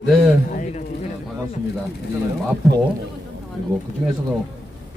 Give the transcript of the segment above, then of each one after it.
네, 반갑습니다. 이 마포, 그리고 그 중에서도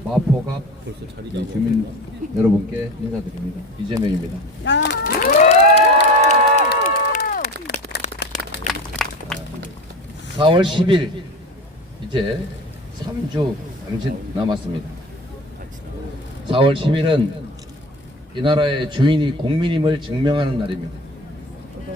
마포갑 주민 여러분께 인사드립니다. 이재명입니다. 4월 10일 이제 3주 남짓 남았습니다. 4월 10일은 이 나라의 주인이 국민임을 증명하는 날입니다.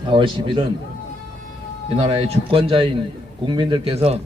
4월 10일은 이 나라의 주권자인 국민들께서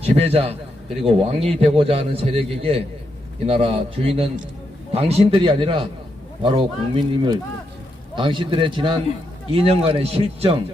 지배자 그리고 왕이 되고자 하는 세력에게 이 나라 주인은 당신들이 아니라 바로 국민임을, 당신들의 지난 2년간의 실정,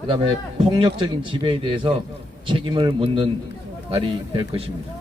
그 다음에 폭력적인 지배에 대해서 책임을 묻는 날이 될 것입니다.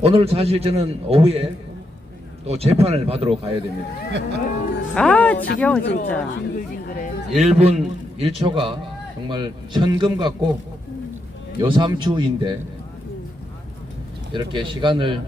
오늘 사실 저는 오후에 또 재판을 받으러 가야 됩니다. 아, 지겨워 진짜. 1분 1초가 정말 천금 같고 요삼추인데 이렇게 시간을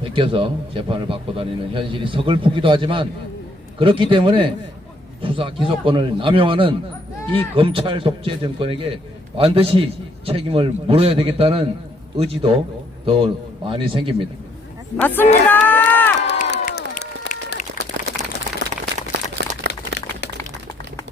뺏겨서 재판을 받고 다니는 현실이 서글프기도 하지만, 그렇기 때문에 수사 기소권을 남용하는 이 검찰 독재 정권에게 반드시 책임을 물어야 되겠다는 의지도 더 많이 생깁니다. 맞습니다.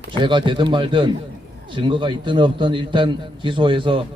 죄가 되든 말든 증거가 있든 없든 일단 기소해서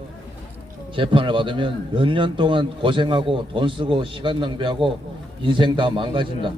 재판을 받으면 몇 년 동안 고생하고 돈 쓰고 시간 낭비하고 인생 다 망가진다.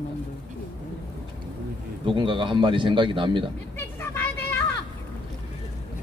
누군가가 한 말이 생각이 납니다.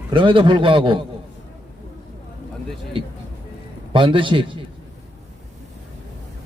그럼에도 불구하고 반드시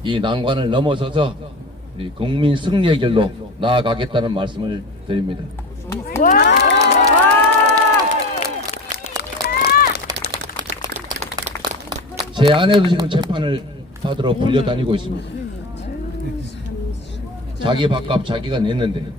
이 난관을 넘어서서 우리 국민 승리의 길로 나아가겠다는 말씀을 드립니다. 제 아내도 지금 재판을 받으러 불려다니고 있습니다. 자기 밥값 자기가 냈는데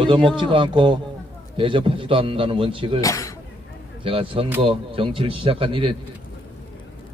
얻어먹지도 않고 대접하지도 않는다는 원칙을 제가 선거 정치를 시작한 이래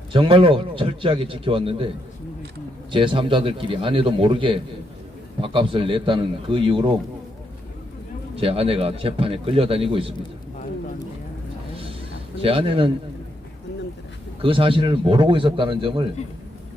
정말로 철저하게 지켜왔는데, 제 3자들끼리 아내도 모르게 밥값을 냈다는 그 이유로 제 아내가 재판에 끌려다니고 있습니다. 제 아내는 그 사실을 모르고 있었다는 점을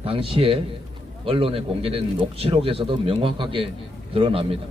당시에 언론에 공개된 녹취록에서도 명확하게 드러납니다.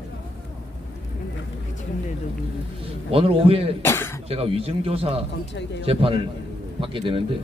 오늘 오후에 제가 위증교사 재판을 받게 되는데,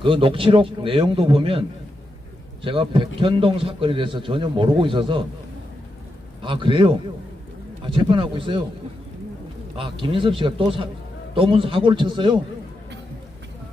그 녹취록 내용도 보면 제가 백현동 사건에 대해서 전혀 모르고 있어서, 아 그래요? 아 재판하고 있어요? 아 김인섭 씨가 또 무슨 사고를 쳤어요?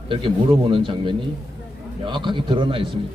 이렇게 물어보는 장면이 명확하게 드러나 있습니다.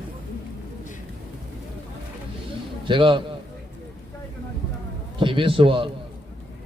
제가 KBS와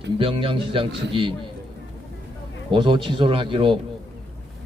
김병량 시장 측이 고소 취소를 하기로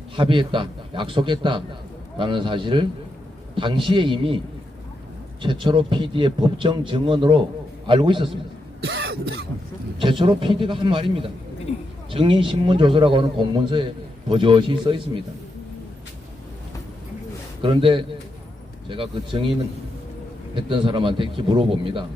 합의했다, 약속했다라는 사실을 당시에 이미 최초로 PD의 법정 증언으로 알고 있었습니다. 최초로 PD가 한 말입니다. 증인신문조서라고 하는 공문서에 버젓이 써 있습니다. 그런데 제가 그 증인은 했던 사람한테 이렇게 물어봅니다.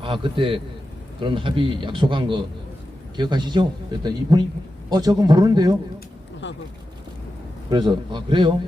아 그때 그런 합의 약속한 거 기억하시죠? 그랬더니 이분이 저건 모르는데요. 그래서 아 그래요?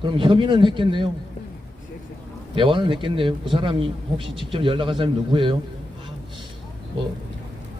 그럼 협의는 했겠네요. 대화는 했겠네요. 그 사람이 혹시 직접 연락한 사람이 누구예요?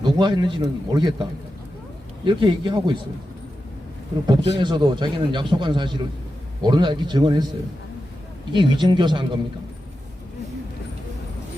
누가 했는지는 모르겠다. 이렇게 얘기하고 있어요. 그리고 법정에서도 자기는 약속한 사실을 모르는 알기 증언했어요. 이게 위증교사한 겁니까?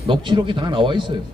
녹취록이 다 나와 있어요.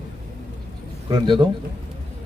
그런데도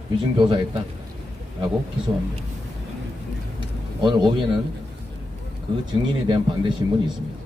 위증교사했다라고 기소합니다. 오늘 오후에는 그 증인에 대한 반대 신문이 있습니다.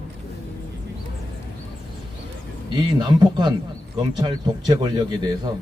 이 난폭한 검찰 독재 권력에 대해서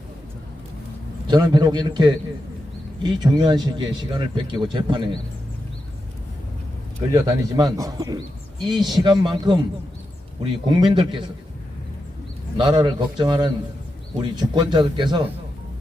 저는 비록 이렇게 이 중요한 시기에 시간을 뺏기고 재판에 끌려다니지만, 이 시간만큼 우리 국민들께서, 나라를 걱정하는 우리 주권자들께서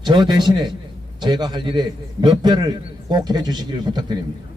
저 대신에 제가 할 일에 몇 배를 꼭 해주시기를 부탁드립니다.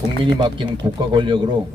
국민이 맡긴 국가 권력으로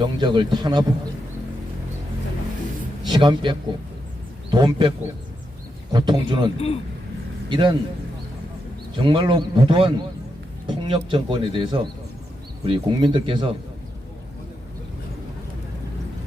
정적을 탄압하고 시간 뺏고 돈 뺏고 고통 주는 이런 정말로 무도한 폭력 정권에 대해서 우리 국민들께서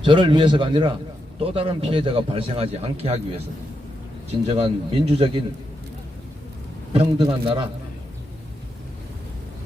저를 위해서가 아니라 또 다른 피해자가 발생하지 않게 하기 위해서 진정한 민주적인 평등한 나라,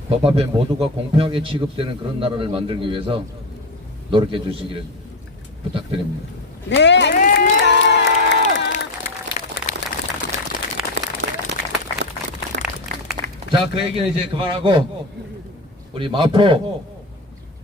법 앞에 모두가 공평하게 취급되는 그런 나라를 만들기 위해서 노력해 주시기를 부탁드립니다. 네, 알겠습니다. 자, 그 얘기는 이제 그만하고 우리 마포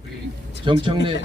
우리 정청래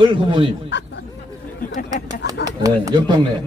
을 후보님, 네, 옆동네,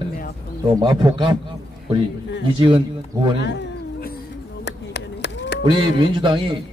네, 또 마포갑 우리 이지은 후보님, 우리 민주당이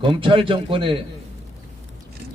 검찰 정권에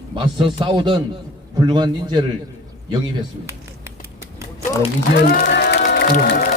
맞서 싸우던 훌륭한 인재를 영입했습니다. 바로 이지은 후보입니다.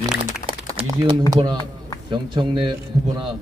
우리 이지은 후보나 정청래 후보나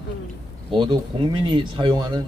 모두 국민이 사용하는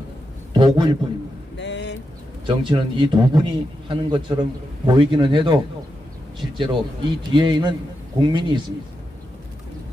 도구일 뿐입니다. 네. 정치는 이 두 분이 하는 것처럼 보이기는 해도 실제로 이 뒤에는 국민이 있습니다.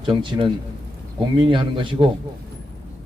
정치는 국민이 하는 것이고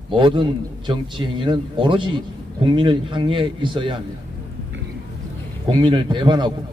모든 정치 행위는 오로지 국민을 향해 있어야 합니다. 국민을 배반하고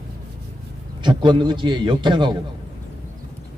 주권 의지에 역행하고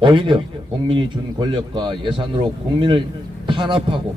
오히려 국민이 준 권력과 예산으로 국민을 탄압하고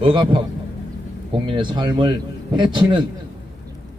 억압하고 국민의 삶을 해치는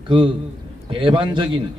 그 배반적인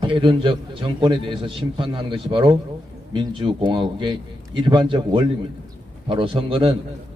폐륜적 정권에 대해서 심판하는 것이 바로 민주공화국의 일반적 원리입니다. 바로 선거는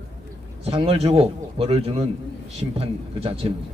상을 주고 벌을 주는 심판 그 자체입니다.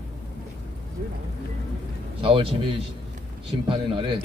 4월 10일 심판의 날에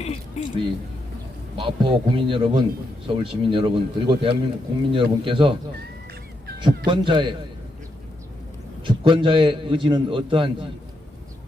우리 마포 국민 여러분, 서울 시민 여러분, 그리고 대한민국 국민 여러분께서 주권자의 의지는 어떠한지,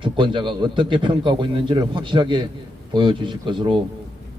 주권자가 어떻게 평가하고 있는지를 확실하게 보여주실 것으로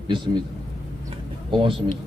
믿습니다. 고맙습니다.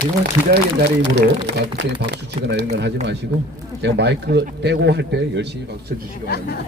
지금은 기자회견 자리이므로 그때 박수 치거나 이런 건 하지 마시고 제가 마이크 떼고 할 때 열심히 박수 쳐주시기 바랍니다.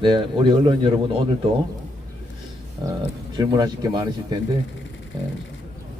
네, 우리 언론 여러분 오늘도 질문하실 게 많으실 텐데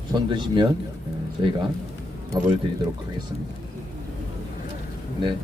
손 드시면 저희가 답을 드리도록 하겠습니다. 네,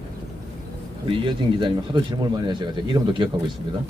우리 이여진 기자님 하도 질문을 많이 하셔가지고 이름도 기억하고 있습니다.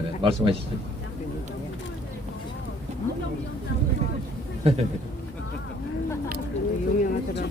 네, 말씀하시죠.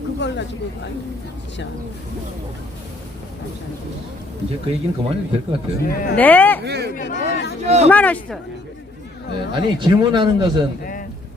그걸 가지고 이제 그 얘기는 그만해도 될 것 같아요. 네. 그만하시죠. 네, 아니 질문하는 것은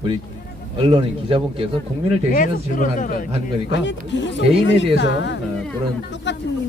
우리 언론인 기자분께서 국민을 대신해서 질문하는 거니까 개인에 대해서 그런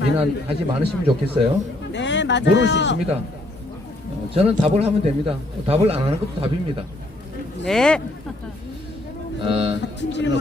비난하지 않으시면 좋겠어요. 네, 맞아요. 물을 수 있습니다. 저는 답을 하면 됩니다. 답을 안 하는 것도 답입니다. 네.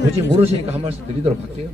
굳이 물으시니까 한 말씀 드리도록 할게요.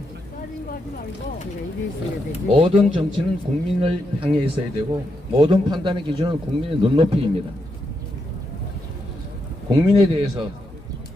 모든 정치는 국민을 향해 있어야 되고 모든 판단의 기준은 국민의 눈높이입니다. 국민에 대해서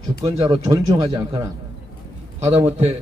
주권자로 존중하지 않거나 하다못해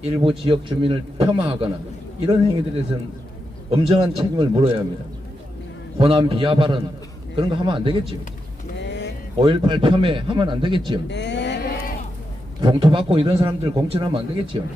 일부 지역 주민을 폄하하거나 이런 행위들에 대해서는 엄정한 책임을 물어야 합니다. 호남 비하 발언 그런 거 하면 안 되겠죠. 5.18 폄훼 하면 안 되겠죠. 봉투 받고 이런 사람들 공천하면 안 되겠죠.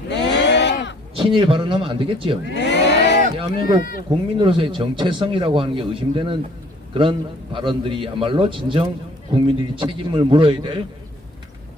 친일 발언하면 안 되겠죠. 대한민국 국민으로서의 정체성이라고 하는 게 의심되는 그런 발언들이야말로 진정 국민들이 책임을 물어야 될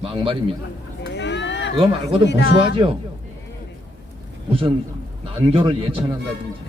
막말입니다. 그거 말고도 무수하죠. 무슨 난교를 예찬한다든지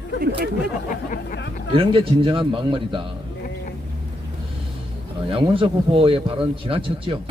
이런 게 진정한 막말이다. 양문석 후보의 발언 지나쳤죠.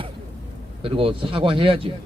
그리고 사과해야죠.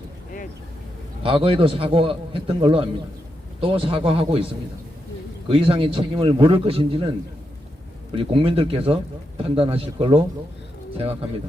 과거에도 사과했던 걸로 압니다. 또 사과하고 있습니다. 그 이상의 책임을 물을 것인지는 우리 국민들께서 판단하실 걸로 생각합니다.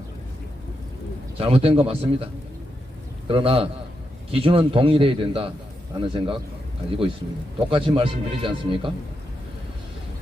잘못된 거 맞습니다. 그러나 기준은 동일해야 된다라는 생각 가지고 있습니다. 똑같이 말씀드리지 않습니까?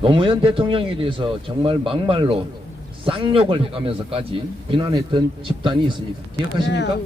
노무현 대통령에 대해서 정말 막말로 쌍욕을 해가면서까지 비난했던 집단이 있습니다. 기억하십니까?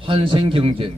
환생경제,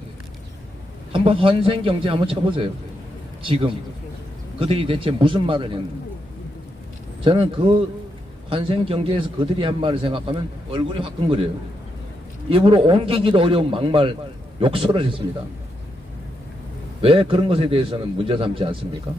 한번 환생경제 한번 쳐보세요. 지금 그들이 대체 무슨 말을 했는지. 저는 그 환생경제에서 그들이 한 말을 생각하면 얼굴이 화끈거려요. 입으로 옮기기도 어려운 막말 욕설을 했습니다. 왜 그런 것에 대해서는 문제 삼지 않습니까?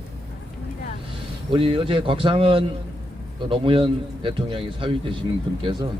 우리 어제 곽상은 또 노무현 대통령이 사위 되시는 분께서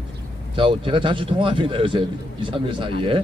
제가 자주 통화합니다. 요새 2, 3일 사이에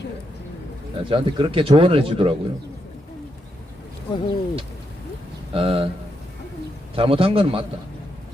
저한테 그렇게 조언을 해주더라고요. 잘못한 건 맞다.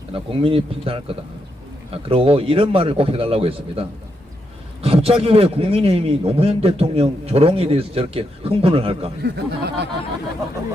나 국민이 판단할 거다. 그러고 이런 말을 꼭 해달라고 했습니다. 갑자기 왜 국민의힘이 노무현 대통령 조롱에 대해서 저렇게 흥분을 할까?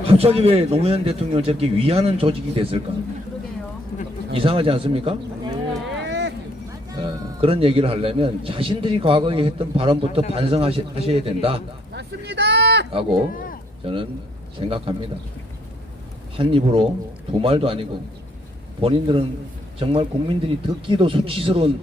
갑자기 왜 노무현 대통령을 저렇게 위하는 조직이 됐을까? 이상하지 않습니까? 그런 얘기를 하려면 자신들이 과거에 했던 발언부터 반성하셔야 된다. 맞습니다. 라고 저는 생각합니다. 한 입으로 두 말도 아니고 본인들은 정말 국민들이 듣기도 수치스러운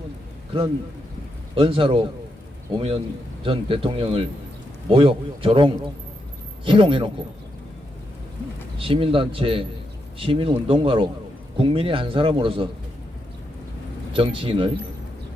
그런 언사로 노무현 전 대통령을 모욕, 조롱, 희롱해놓고 시민단체, 시민운동가로 국민의 한 사람으로서 정치인을,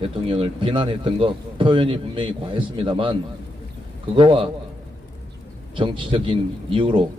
대통령을 비난했던 거 표현이 분명히 과했습니다만 그거와 정치적인 이유로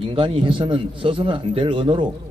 인간이 써서는 안 될 언어로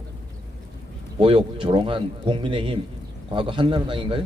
모욕, 조롱한 국민의힘, 과거 한나라당인가요?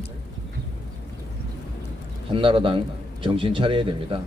한나라당 정신 차려야 됩니다.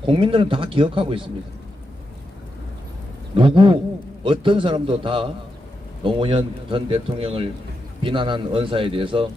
국민들은 다 기억하고 있습니다. 어떤 사람도 다 노무현 전 대통령을 비난한 언사에 대해서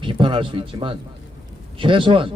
비판할 수 있지만 최소한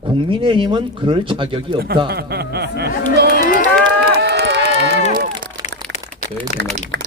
국민의힘은 그럴 자격이 없다. 저의 생각입니다.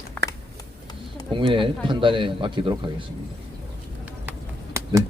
국민의 판단에 맡기도록 하겠습니다. 네.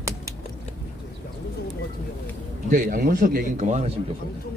이제 양문석 얘기는 그만하시면 좋겠습니다.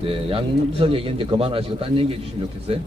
네, 양문석 얘기는 이제 그만하시고 딴 얘기 해주시면 좋겠어요.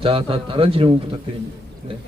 자, 다른 질문 부탁드립니다. 네.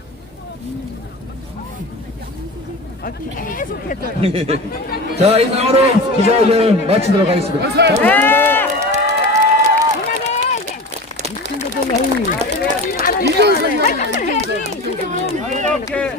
자, 이상으로 기자회견을 마치도록 하겠습니다. 감사합니다.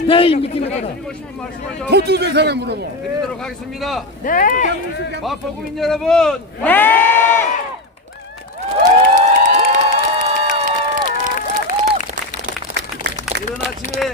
네, 도둑의 사람 물어봐. 드리도록 하겠습니다. 네. 마포 국민 여러분, 네. 이른 아침에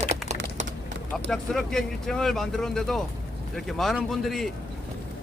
갑작스럽게 일정을 만들었는데도 이렇게 많은 분들이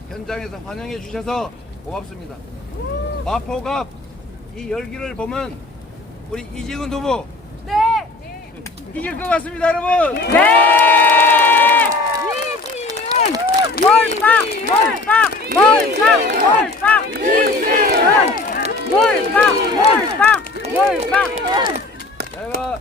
현장에서 환영해 주셔서 고맙습니다. 마포갑 이 열기를 보면 우리 이지근 후보 이길 것 같습니다, 여러분. 네. 몰빵 제가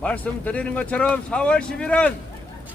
말씀드리는 것처럼 4월 10일은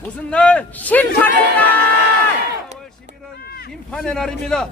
무슨 날? 심판의 날. 4월 10일은 심판의 날입니다.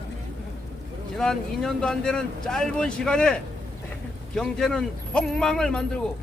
지난 2년도 안 되는 짧은 시간에 경제는 폭망을 만들고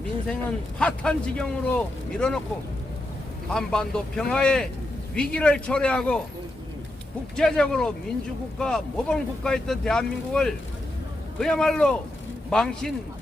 민생은 파탄 지경으로 밀어넣고 한반도 평화의 위기를 초래하고 국제적으로 민주국가, 모범국가였던 대한민국을 그야말로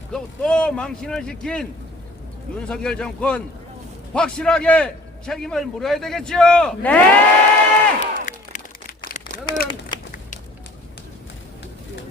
또 망신을 시킨 윤석열 정권 확실하게 책임을 물어야 되겠죠? 네. 저는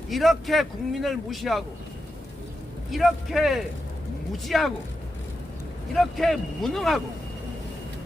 이렇게 국민을 무시하고 이렇게 무지하고 이렇게 무능하고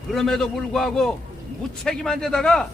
그럼에도 불구하고 무책임한 데다가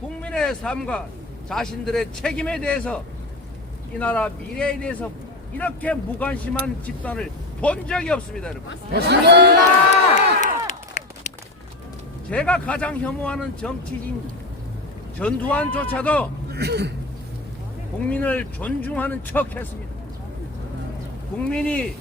국민의 삶과 자신들의 책임에 대해서 이 나라 미래에 대해서 이렇게 무관심한 집단을 본 적이 없습니다, 여러분. 제가 가장 혐오하는 정치인 전두환조차도 국민을 존중하는 척 했습니다. 국민이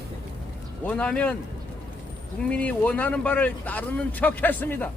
원하면 국민이 원하는 바를 따르는 척 했습니다.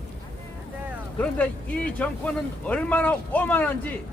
그런데 이 정권은 얼마나 오만한지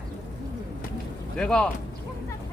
내가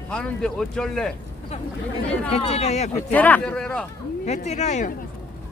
하는데 어쩔래? 배째라야, 배째라. 마음대로 해라. 배째라요.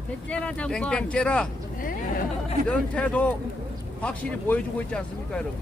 배째라 정권. 땡땡 째라. 이런 태도 확실히 보여주고 있지 않습니까, 여러분?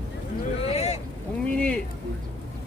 국민이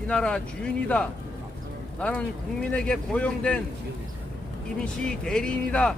이 나라 주인이다. 나는 국민에게 고용된 임시 대리인이다.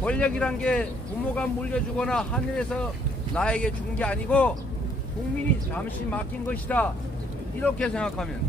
권력이란 게 부모가 물려주거나 하늘에서 나에게 준 게 아니고 국민이 잠시 맡긴 것이다. 이렇게 생각하면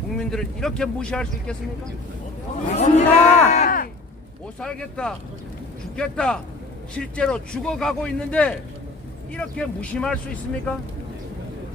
국민들을 이렇게 무시할 수 있겠습니까? 맞습니다. 못 살겠다, 죽겠다, 실제로 죽어가고 있는데 이렇게 무심할 수 있습니까?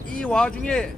이 와중에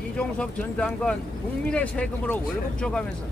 이종석 전 장관 국민의 세금으로 월급 줘가면서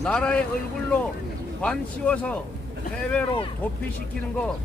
나라의 얼굴로 관 씌워서 해외로 도피시키는 거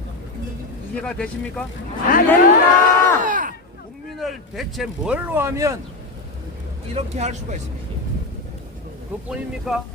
이해가 되십니까? 안 됩니다. 국민을 대체 뭘로 하면 이렇게 할 수가 있습니까? 그뿐입니까?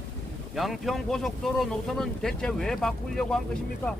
양평고속도로 노선은 대체 왜 바꾸려고 한 것입니까?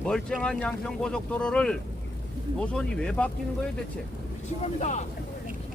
멀쩡한 양평고속도로를 노선이 왜 바뀌는 거예요 대체?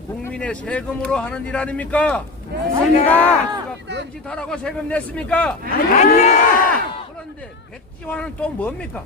국민의 세금으로 하는 일 아닙니까? 맞습니다. 그런 짓 하라고 세금 냈습니까? 아니야. 그런데 백지화는 또 뭡니까?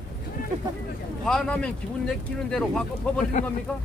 화나면 기분 내키는 대로 화 꺾어버리는 겁니까?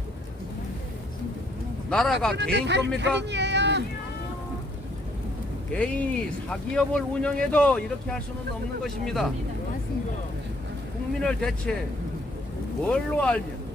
나라가 개인 겁니까? 개인이 사기업을 운영해도 이렇게 할 수는 없는 것입니다. 국민을 대체 뭘로 알면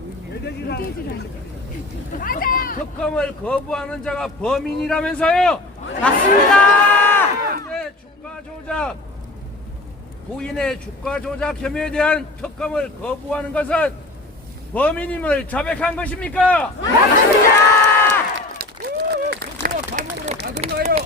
특검을 거부하는 자가 범인이라면서요? 맞습니다. 그런데 주가 조작, 부인의 주가 조작 혐의에 대한 특검을 거부하는 것은 범인임을 자백한 것입니까? 맞습니다. 스스로 감옥으로 가든가요?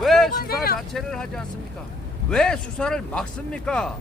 왜 수사 자체를 하지 않습니까? 왜 수사를 막습니까?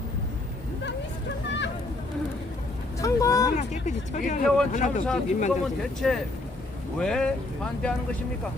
깨끗이 처리하는 이태원 거 하나도 참사 없지. 일만 특검은 더 대체 왜 반대하는 것입니까?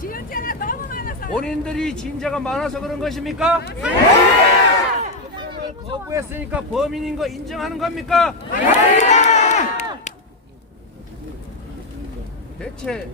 지연자가 너무 많아서. 본인들이 진짜가 많아서 그런 것입니까? 특검을 거부했으니까 범인인 거 인정하는 겁니까? 대체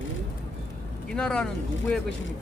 이 나라는 누구의 것입니까?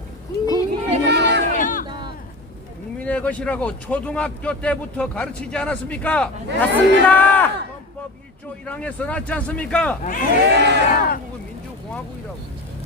국민의 것이라고 초등학교 때부터 가르치지 않았습니까? 맞습니다. 헌법 1조 1항에 써놨지 않습니까? 한국은 민주공화국이라고.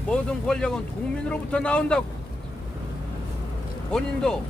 모든 권력은 국민으로부터 나온다고. 본인도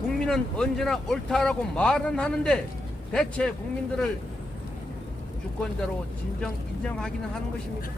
국민은 언제나 옳다라고 말은 하는데 대체 국민들을 주권자로 인정하기는 하는 것입니까?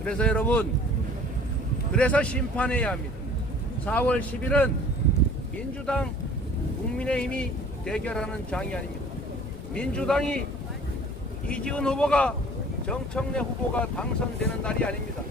그래서 여러분, 그래서 심판해야 합니다. 4월 10일은 민주당, 국민의힘이 대결하는 장이 아닙니다. 민주당이 이지은 후보가 정청래 후보가 당선되는 날이 아닙니다.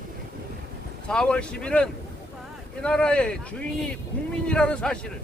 4월 10일은 이 나라의 주인이 국민이라는 사실을,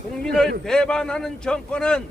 국민을 배반하는 정권은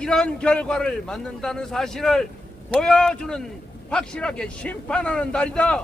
이런 결과를 맞는다는 사실을 보여주는 확실하게 심판하는 날이다.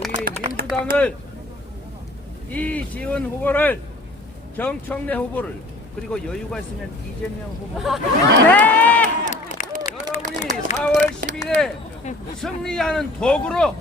우리 민주당을 이지은 후보를, 정청래 후보를, 그리고 여유가 있으면 이재명 후보를 여러분이 4월 10일에 승리하는 도구로,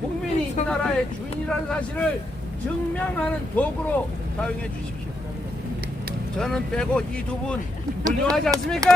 국민이 이 나라의 주인이라는 사실을 증명하는 도구로 사용해 주십시오. 저는 빼고 이 두 분 훌륭하지 않습니까?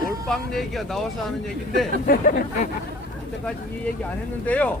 몰빵 얘기가 나와서 하는 얘기인데 그때까지 이 얘기 안 했는데요.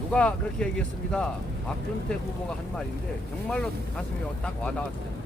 누가 그렇게 얘기했습니다. 박준태 후보가 한 말인데 정말로 가슴이 딱 와닿았어요.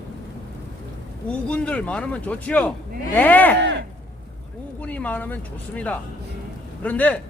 우군들 많으면 좋지요? 네. 우군이 많으면 좋습니다. 그런데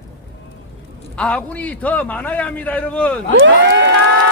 아군이 더 많아야 합니다, 여러분. 멋지다.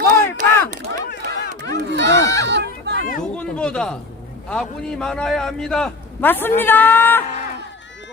몰빵. 우군보다 아군이 많아야 합니다. 맞습니다. 그리고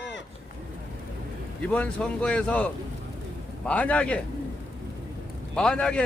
이번 선거에서 만약에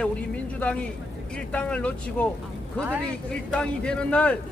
우리 민주당이 1당을 놓치고 그들이 1당이 되는 날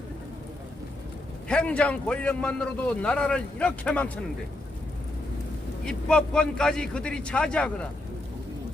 행정 권력만으로도 나라를 이렇게 망쳤는데 입법권까지 그들이 차지하거나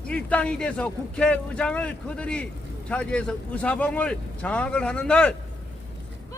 일당이 돼서 국회의장을 그들이 차지해서 의사봉을 장악을 하는 날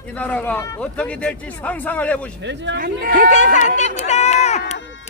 이 나라가 어떻게 될지 상상을 해보십시오. 그렇게 해서 안 됩니다.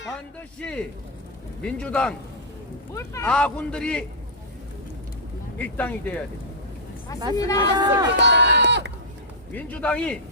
반드시 민주당 아군들이 일당이 돼야 됩니다. 민주당이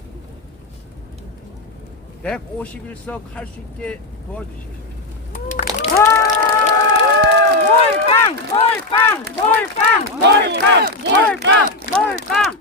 151석 할 수 있게 도와주십시오. 몰빵.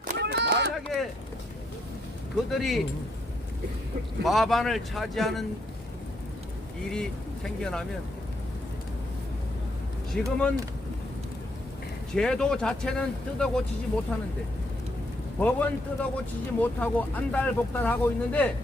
만약에 그들이 과반을 차지하는 일이 생겨나면 지금은 제도 자체는 뜯어고치지 못하는데 법은 뜯어고치지 못하고 안달복달하고 있는데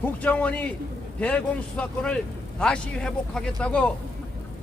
국정원이 대공수사권을 다시 회복하겠다고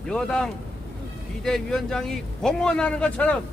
여당 비대위원장이 공언하는 것처럼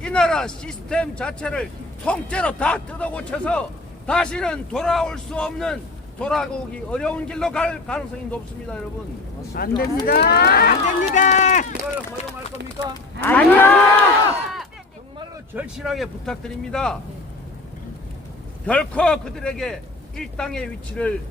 이 나라 시스템 자체를 통째로 다 뜯어고쳐서 다시는 돌아올 수 없는 돌아오기 어려운 길로 갈 가능성이 높습니다, 여러분. 안 됩니다. 안 됩니다. 이걸 허용할 겁니까? 아니요. 정말로 절실하게 부탁드립니다. 결코 그들에게 일당의 위치를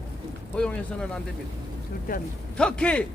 허용해서는 안 됩니다. 절대 안 돼. 특히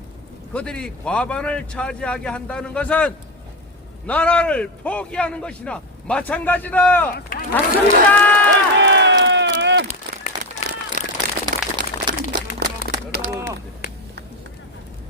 그들이 과반을 차지하게 한다는 것은 나라를 포기하는 것이나 마찬가지다. 맞습니다.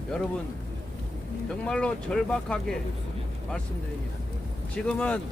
여러분 정말로 절박하게 말씀드립니다. 지금은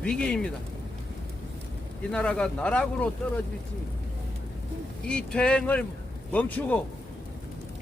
위기입니다. 이 나라가 나락으로 떨어질지 이 퇴행을 멈추고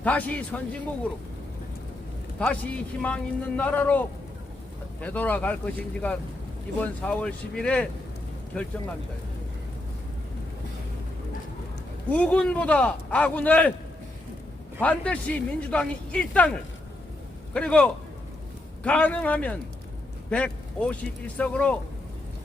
다시 선진국으로 다시 희망 있는 나라로 되돌아갈 것인지가 이번 4월 10일에 결정납니다. 우군보다 아군을 반드시 민주당이 일당을 그리고 가능하면 151석으로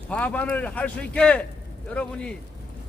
과반을 할 수 있게 여러분이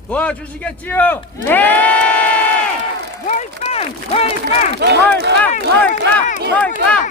도와주시겠지요? 네.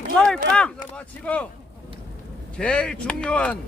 몰빵. 여기서 마치고 제일 중요한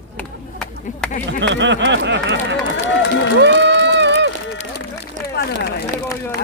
최고위원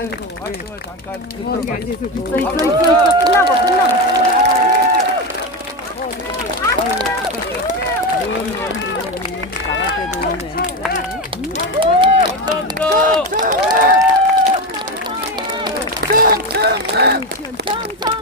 말씀을 잠깐 듣도록 하겠습니다. 끝나고.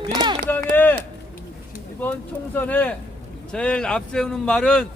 민주당의 이번 총선에 제일 앞세우는 말은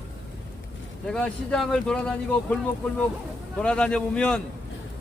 제가 시장을 돌아다니고 골목골목 돌아다녀 보면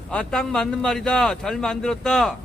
아, 딱 맞는 말이다. 잘 만들었다.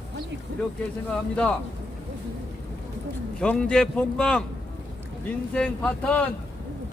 이렇게 생각합니다. 경제 폭망, 민생 파탄,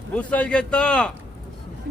못 살겠다.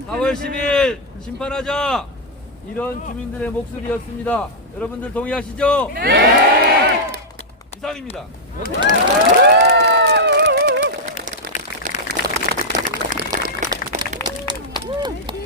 4월 10일 심판하자. 이런 주민들의 목소리였습니다. 여러분들 동의하시죠? 네! 이상입니다.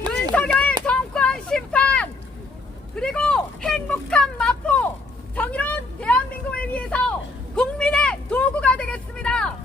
윤석열 정권 심판 그리고 행복한 마포 정의로운 대한민국을 위해서 국민의 도구가 되겠습니다.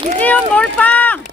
이지훈 몰빵.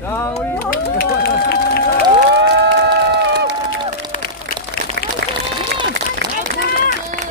자, 우리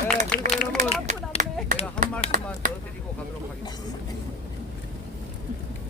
네, 그리고 여러분 제가 한 말씀만 더 드리고 가도록 하겠습니다.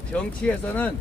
정치에서는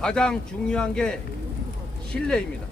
가장 중요한 게 신뢰입니다.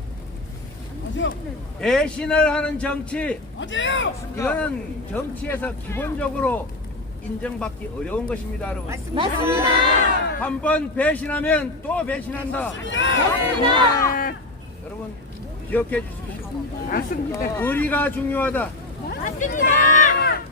배신을 하는 정치, 이거는 정치에서 기본적으로 인정받기 어려운 것입니다, 여러분. 맞습니다. 한 번 배신하면 또 배신한다. 여러분 기억해 주십시오. 맞습니다. 의리가 중요하다. 맞습니다.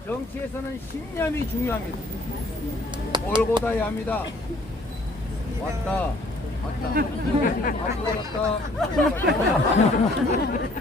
정치에서는 신념이 중요합니다. 올고 다야 합니다. 왔다 앞으로 갔다.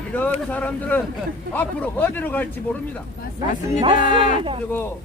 이런 사람들은 앞으로 어디로 갈지 모릅니다. 맞습니다. 그리고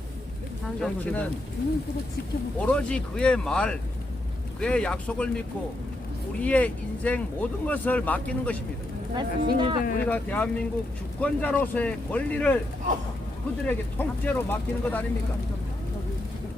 정치는 오로지 그의 말, 그의 약속을 믿고 우리의 인생 모든 것을 맡기는 것입니다. 우리가 대한민국 주권자로서의 권리를 그들에게 통째로 맡기는 것 아닙니까?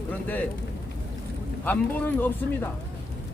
그런데 안보는 없습니다.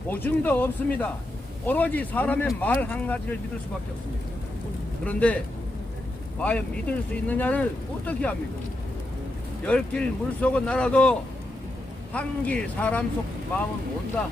보증도 없습니다. 오로지 사람의 말 한 가지를 믿을 수밖에 없습니다. 그런데 과연 믿을 수 있느냐는 어떻게 합니까? 10길 물속은 날아도 한 길 사람 속 마음은 온다.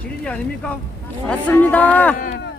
진리 아닙니까? 맞습니다.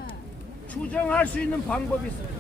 추정할 수 있는 방법이 있습니다.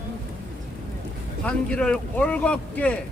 한 길을 올곧게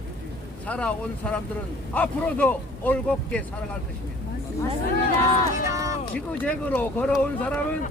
살아온 사람들은 앞으로도 올곧게 살아갈 것입니다. 지그재그로 걸어온 사람은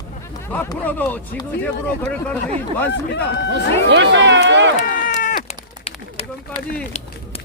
앞으로도 지그재그로 걸을 가능성이 많습니다. 지금까지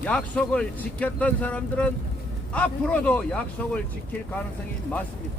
약속을 지켰던 사람들은 앞으로도 약속을 지킬 가능성이 많습니다.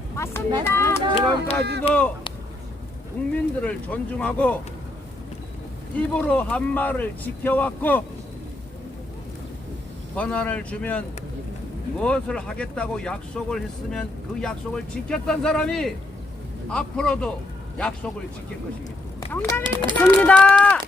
지금까지도 국민들을 존중하고 입으로 한 말을 지켜왔고 권한을 주면 무엇을 하겠다고 약속을 했으면 그 약속을 지켰던 사람이 앞으로도 약속을 지킬 것입니다. 맞습니다.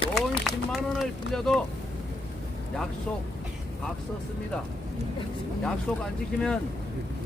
돈 10만 원을 빌려도 약속 각 썼습니다. 약속 안 지키면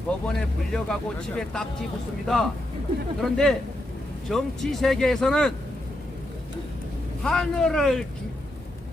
법원에 불려가고 집에 딱지 붙습니다. 그런데 정치 세계에서는 하늘을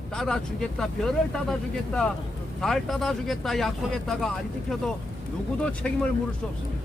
따다 주겠다, 별을 따다 주겠다, 달 따다 주겠다 약속했다가 안 지켜도 누구도 책임을 물을 수 없습니다.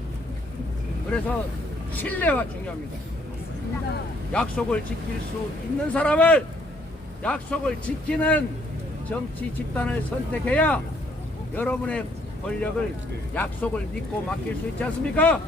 그래서 신뢰가 중요합니다. 약속을 지킬 수 있는 사람을 약속을 지키는 정치 집단을 선택해야 여러분의 권력을 약속을 믿고 맡길 수 있지 않습니까?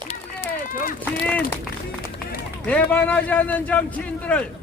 신뢰의 정치인, 배반하지 않는 정치인들을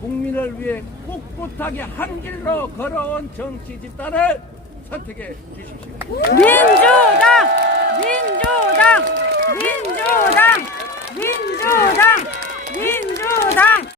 국민을 위해 꿋꿋하게 한 길로 걸어온 정치 집단을 선택해 주십시오. 네!